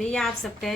भैया आप सबके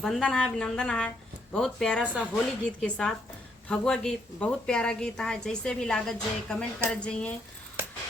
वंदन है, अभिनंदन है। बहुत प्यारा सा होली गीत के साथ फगुआ गीत, बहुत प्यारा गीत है। जैसे भी लागत जाए कमेंट करत जाइए।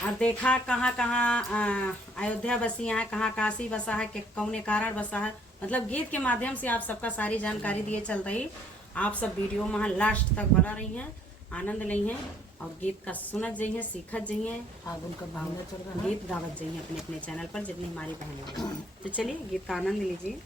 और देखा कहाँ कहाँ अयोध्या बसी है, कहाँ काशी बसा है, कौने कारण बसा है। मतलब गीत के माध्यम से आप सबका सारी जानकारी दिए चल रही। आप सब वीडियो में लास्ट तक बना रही हैं, आनंद ली हैं और गीत का सुनत जाइए, सीखत जाइए। फागुन का महीना चल रहा है। गीत गावत जाइए अपने अपने चैनल पर जितनी हमारी बहनें। तो चलिए गीत का आनंद लीजिए।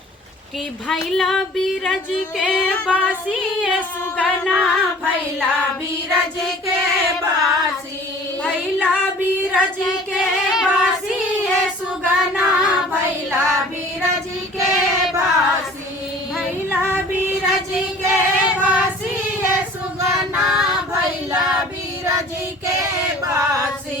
कि भैला बीरज के बासी ये सुगना, भैला बीरज के बासी, भैला बीरज के बासी ये सुगना, भैला बीरज के बासी, भैला बीरज के बासी ये सुगना, भैला बीरज के बासी।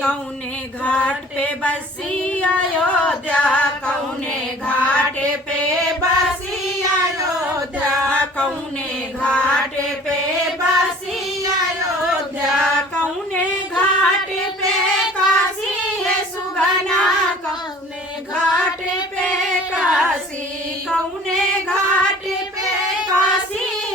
कौने घाट पे बसी अयोध्या, कौने घाट पे बसी अयोध्या, कौने घाट पे बसी अयोध्या, कौने घाट पे काशी है सुगना, कौने घाट पे काशी, कौने घाट पे काशी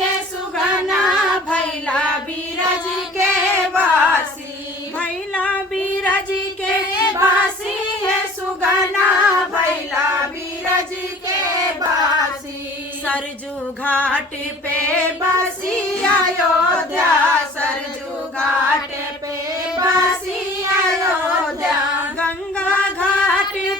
है सुगना, भैला बीरज के बासी, भैला बीरज के बासी है सुगना, भैला बीरज के बासी। सरजू घाट पे बसी अयोध्या, सरजू घाट पे बसी अयोध्या, गंगा घाट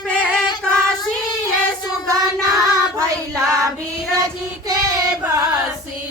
पे काशी है सुगना, भैला बीरज के बासी।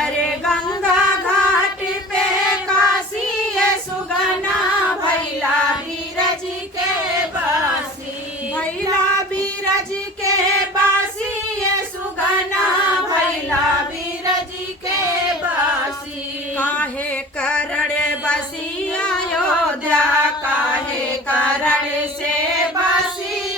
अरे गंगा घाट पे काशी है सुगना, भैला बीरज के बासी, भैला बीरज के बासी ये सुगना, भैला बीरज के बासी। काहे करण बसी अयोध्या, काहे करण से बसी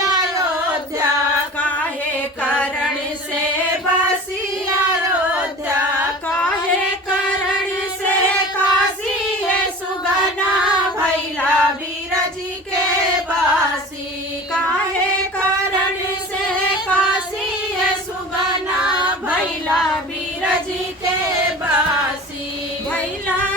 अयोध्या, काहे करण से बसी अयोध्या, काहे करण से काशी है सुगना, भैला बीरज के बासी, काहे करण से काशी है सुगना, भैला बीरज के बासी, भैला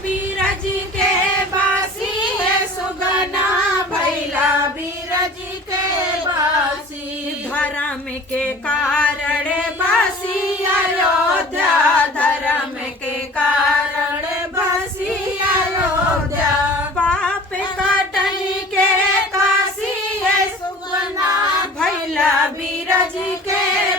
बीरज के बासी है सुगना, भैला बीरज के बासी। धर्म के कारण बसी अयोध्या, धर्म के कारण बसी अयोध्या, पाप कटन के काशी है सुगना, भैला बीरज के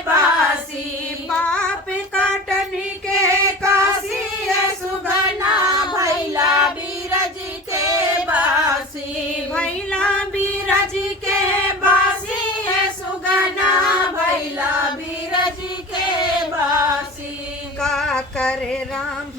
बासी, पाप कटन के काशी है सुगना, भैला बीरज के बासी, भैला बीरज के बासी है सुगना, भैला बीरज के बासी। का करे राम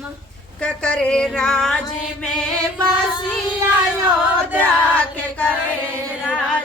का करे राज में बसी अयोध्या, के करे राज